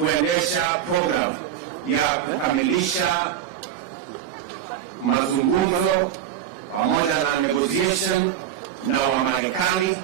kuendesha program ya kukamilisha mazungumzo pamoja na negotiation na Wamarekani,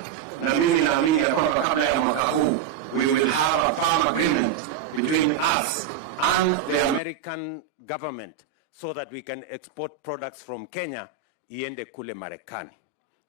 na mimi naamini ya kwamba kabla ya mwaka huu we will have a firm agreement between us and the American government so that we can export products from Kenya iende kule Marekani.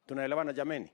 Tunaelewana jameni?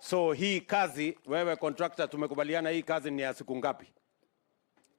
So hii kazi, wewe contractor, tumekubaliana hii kazi ni ya siku ngapi?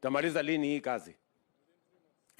Tamaliza lini hii kazi?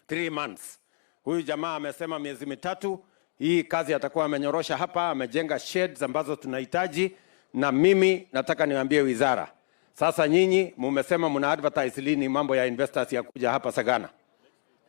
3 months. Huyu jamaa amesema miezi mitatu. Hii kazi atakuwa amenyorosha hapa, amejenga sheds ambazo tunahitaji, na mimi nataka niwaambie wizara. Sasa nyinyi mumesema muna advertise lini mambo ya investors ya kuja hapa Sagana.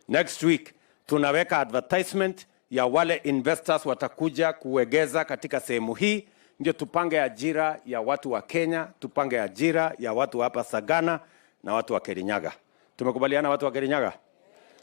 Next week tunaweka advertisement ya wale investors watakuja kuwegeza katika sehemu hii, ndio tupange ajira ya watu wa Kenya, tupange ajira ya watu hapa Sagana na watu wa Kirinyaga. Tumekubaliana watu wa Kirinyaga?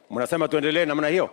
Mnasema tuendelee namna hiyo?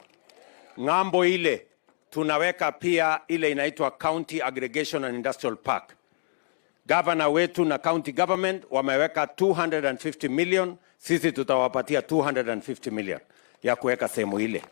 Ngambo ile tunaweka pia ile inaitwa County Aggregation and Industrial Park. Governor wetu na county government wameweka 250 million, sisi tutawapatia 250 million ya kuweka sehemu ile.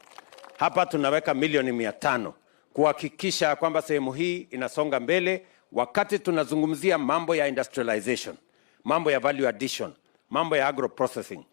Hapa tunaweka milioni 500 kuhakikisha kwamba sehemu hii inasonga mbele wakati tunazungumzia mambo ya industrialization, mambo ya value addition, mambo ya agro processing.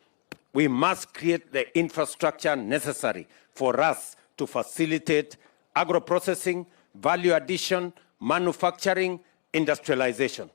We must create the infrastructure necessary for us to facilitate agro processing, value addition, manufacturing, industrialization.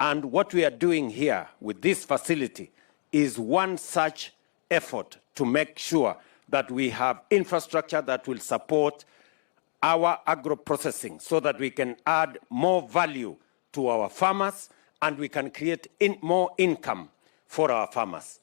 And what we are doing here with this facility is one such effort to make sure that we have infrastructure that will support our agro processing so that we can add more value to our farmers and we can create more income for our farmers.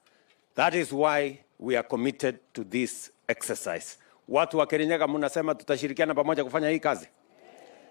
That is why we are committed to this exercise. Watu wa Kirinyaga mnasema tutashirikiana pamoja kufanya hii kazi?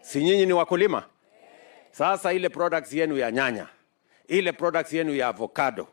Si nyinyi ni wakulima? Sasa ile products yenu ya nyanya, ile products yenu ya avocado,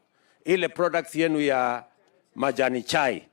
ile products yenu ya majani chai,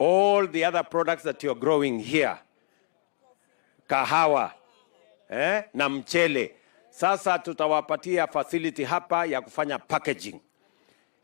all the other products that you are growing here, kahawa, na mchele. Sasa tutawapatia facility hapa ya kufanya packaging,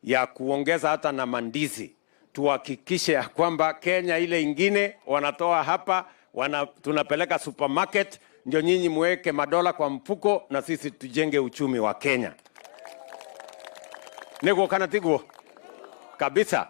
ya kuongeza hata na mandizi. Tuhakikishe ya kwamba Kenya ile ingine wanatoa hapa, tunapeleka supermarket, ndio nyinyi muweke madola kwa mfuko na sisi tujenge uchumi wa Kenya. Nego kanatigo kabisa.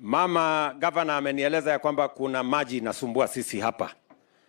Mama governor amenieleza ya kwamba kuna maji inasumbua sisi hapa.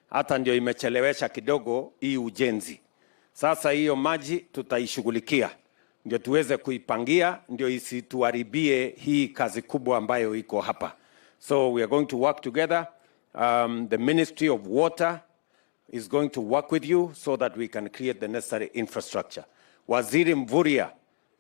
Hata ndio imechelewesha kidogo hii ujenzi. Sasa hiyo maji tutaishughulikia, ndio tuweze kuipangia, ndio isituharibie hii kazi kubwa ambayo iko hapa. So we are going to work together. The Ministry of Water is going to work with you so that we can create the necessary infrastructure. Waziri Mvurya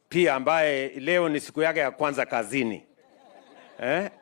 pia ambaye leo ni siku yake ya kwanza kazini,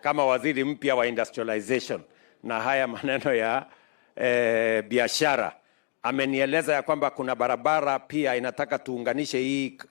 kama waziri mpya wa industrialization na haya maneno ya biashara, amenieleza ya kwamba kuna barabara pia inataka tuunganishe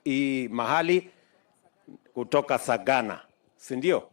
hii mahali kutoka Sagana, si ndio?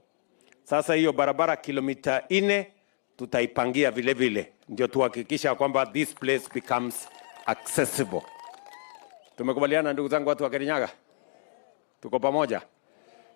Sasa hiyo barabara kilomita 4 tutaipangia vile vile, ndio tuhakikisha kwamba this place becomes accessible. Tumekubaliana ndugu zangu watu wa Kirinyaga? Tuko pamoja?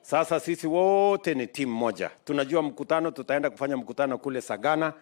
Sasa sisi wote ni timu moja. Tunajua mkutano, tutaenda kufanya mkutano kule Sagana.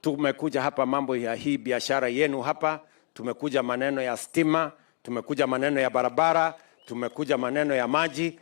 Tumekuja hapa mambo ya hii biashara yenu hapa, tumekuja maneno ya stima, tumekuja maneno ya barabara, tumekuja maneno ya maji.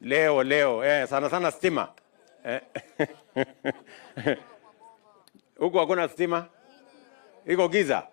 Leo sana stima. Huko hakuna stima? Iko giza?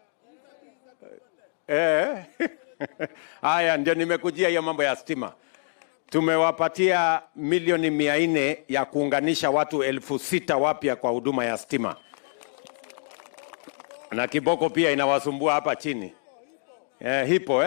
Haya ndio nimekujia hiyo mambo ya stima. Tumewapatia milioni 400 ya kuunganisha watu 6,000 wapya kwa huduma ya stima. Na kiboko pia inawasumbua hapa chini. Hipo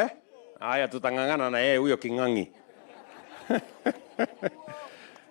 haya tutangangana na yeye huyo Kingangi.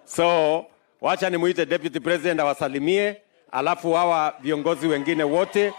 So wacha nimuite Deputy President awasalimie, alafu hawa viongozi wengine wote.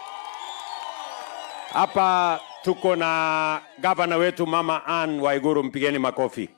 Hapa tuko na governor wetu Mama Ann Waiguru, mpigeni makofi.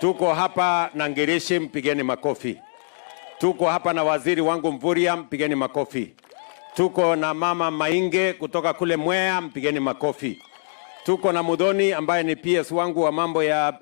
Tuko hapa na Ngirishi, mpigeni makofi. Tuko hapa na waziri wangu Mvurya, mpigeni makofi. Tuko na Mama Mainge kutoka kule Mwea, mpigeni makofi. Tuko na Mudhoni ambaye ni PS wangu wa mambo ya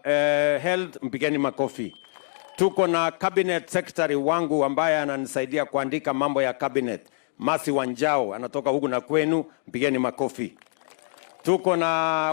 health, mpigeni makofi. Tuko na cabinet secretary wangu ambaye ananisaidia kuandika mambo ya cabinet. Masi Wanjao anatoka huku na kwenu, mpigeni makofi. Tuko na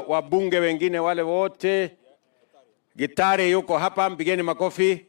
wabunge wengine wale wote. Gitare yuko hapa, mpigeni makofi.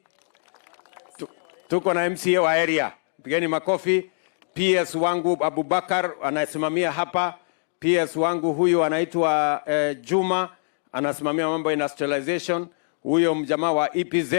Tuko na MCA wa area, mpigeni makofi. PS wangu Abubakar anasimamia hapa. PS wangu huyu anaitwa Juma, anasimamia mambo industrialization. Huyo mjamaa wa EPZ,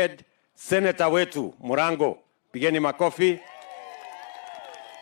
senator wetu Murango, pigeni makofi.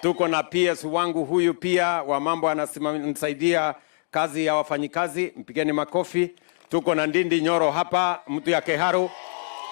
Tuko na PS wangu huyu pia wa mambo anasaidia kazi ya wafanyikazi, mpigeni makofi. Tuko na Ndindi Nyoro hapa, mtu ya Keharu,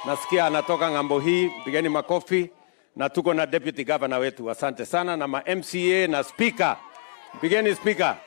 nasikia anatoka ngambo hii, mpigeni makofi. Na tuko na deputy governor wetu, asante sana, na ma MCA na speaker, mpigeni speaker.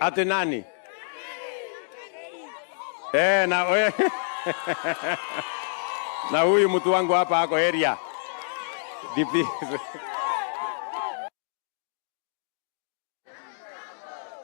Ate nani? Na na huyu mtu wangu hapa ako area.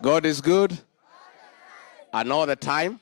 God is good and all the time.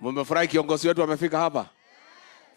Mmefurahi kiongozi wetu amefika hapa.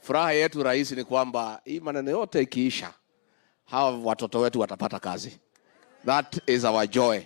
Furaha yetu rais ni kwamba hii maneno yote ikiisha, hawa watoto wetu watapata kazi. That is our joy.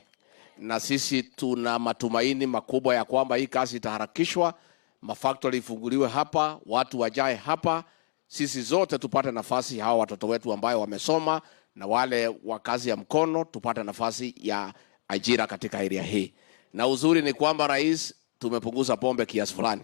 Na sisi tuna matumaini makubwa ya kwamba hii kazi itaharakishwa, mafactory ifunguliwe hapa, watu wajae hapa, sisi zote tupate nafasi, hawa watoto wetu ambao wamesoma na wale wa kazi ya mkono tupate nafasi ya ajira katika area hii. Na uzuri ni kwamba rais, tumepunguza pombe kiasi fulani.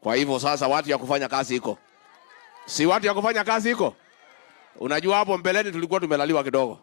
Kwa hivyo sasa watu ya kufanya kazi iko. Si watu ya kufanya kazi iko. Unajua hapo mbeleni tulikuwa tumelaliwa kidogo.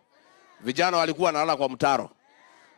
Vijana walikuwa wanalala kwa mtaro.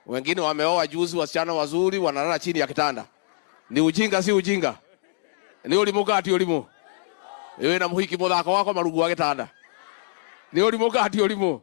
Wengine wameoa juzi, wasichana wazuri wanalala chini ya kitanda. Ni ujinga si ujinga? Ni ulimuka ati ulimu. Wewe na muhiki muthako wako marugu wa kitanda. Ni ulimuka ati ulimu.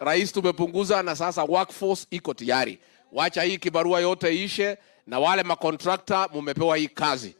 Rais, tumepunguza na sasa workforce iko tayari. Wacha hii kibarua yote ishe na wale makontrakta mumepewa hii kazi.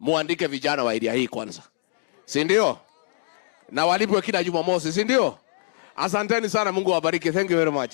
Muandike vijana wa area hii kwanza. Si ndio? Na walipwe kila Jumamosi, si ndio? Asanteni sana, Mungu awabariki. Thank you very much.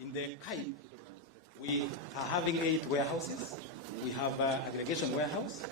In the KAIP, we are having 8 warehouses. We have aggregation warehouse,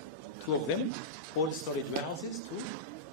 2 of them, cold storage warehouses, 2,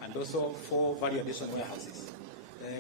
and also 4 value addition warehouses.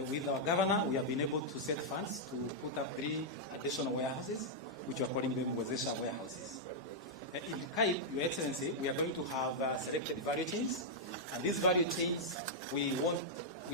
With our governor, we have been able to set funds to put up 3 additional warehouses, which we are calling them Wezesha warehouses. In KAIP, Your Excellency, we are going to have selected value chains, and these value chains, we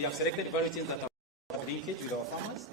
have selected value chains that have linkage with our farmers.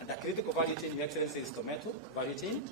And the critical value chain, Your Excellency, is tomato value chain,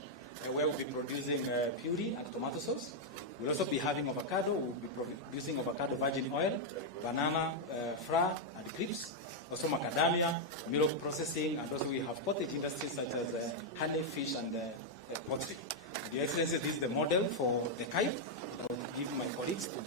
where we'll be producing puree and tomato sauce. We'll also be having avocado. We'll be producing avocado virgin oil, banana, flour, and crisps. Also macadamia, milk processing, and also we have cottage industries such as honey, fish, and poultry. Your Excellency, this is the model for the KAIP. I will give my colleagues to.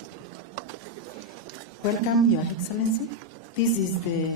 Welcome, Your Excellency. This is the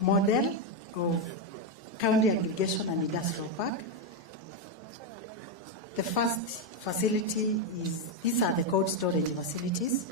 model of County Aggregation and Industrial Park. The first facility is, these are the cold storage facilities.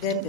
Then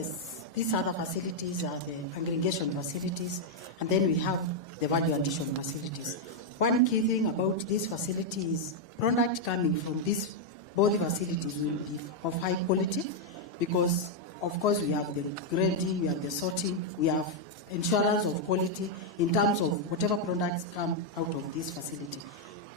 these other facilities are the aggregation facilities. And then we have the value addition facilities. One key thing about this facility is product coming from these both facilities will be of high quality, because of course we have the grading, we have the sorting, we have insurance of quality in terms of whatever products come out of this facility.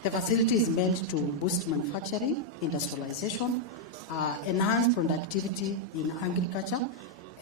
The facility is meant to boost manufacturing, industrialization, enhance productivity in agriculture,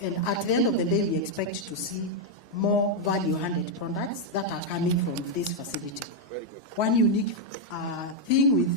and at the end of the day we expect to see more value-added products that are coming from this facility. Very good. One unique thing with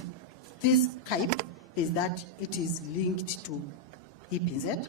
this KAIP is that it is linked to EPZ, yes.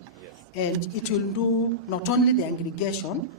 And it will do not only the aggregation,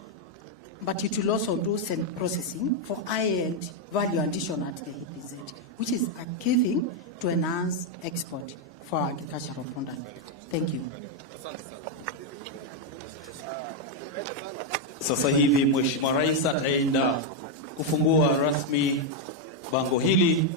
but it will also do processing for high-end value addition at the EPZ, which is a key thing to enhance export for agricultural products. Thank you. Sasa hivi Mheshimiwa Rais ataenda kufungua rasmi bango hili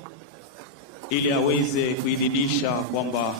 ili aweze kuidhinisha kwamba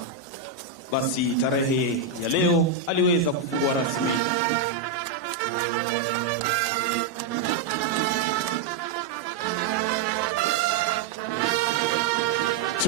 basi tarehe ya leo aliweza kufungua rasmi.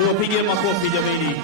Tuwapige makofi jameni.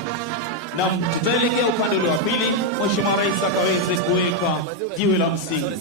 Na tutaelekea upande ule wa pili, Mheshimiwa Rais akaweze kuweka jiwe la msingi.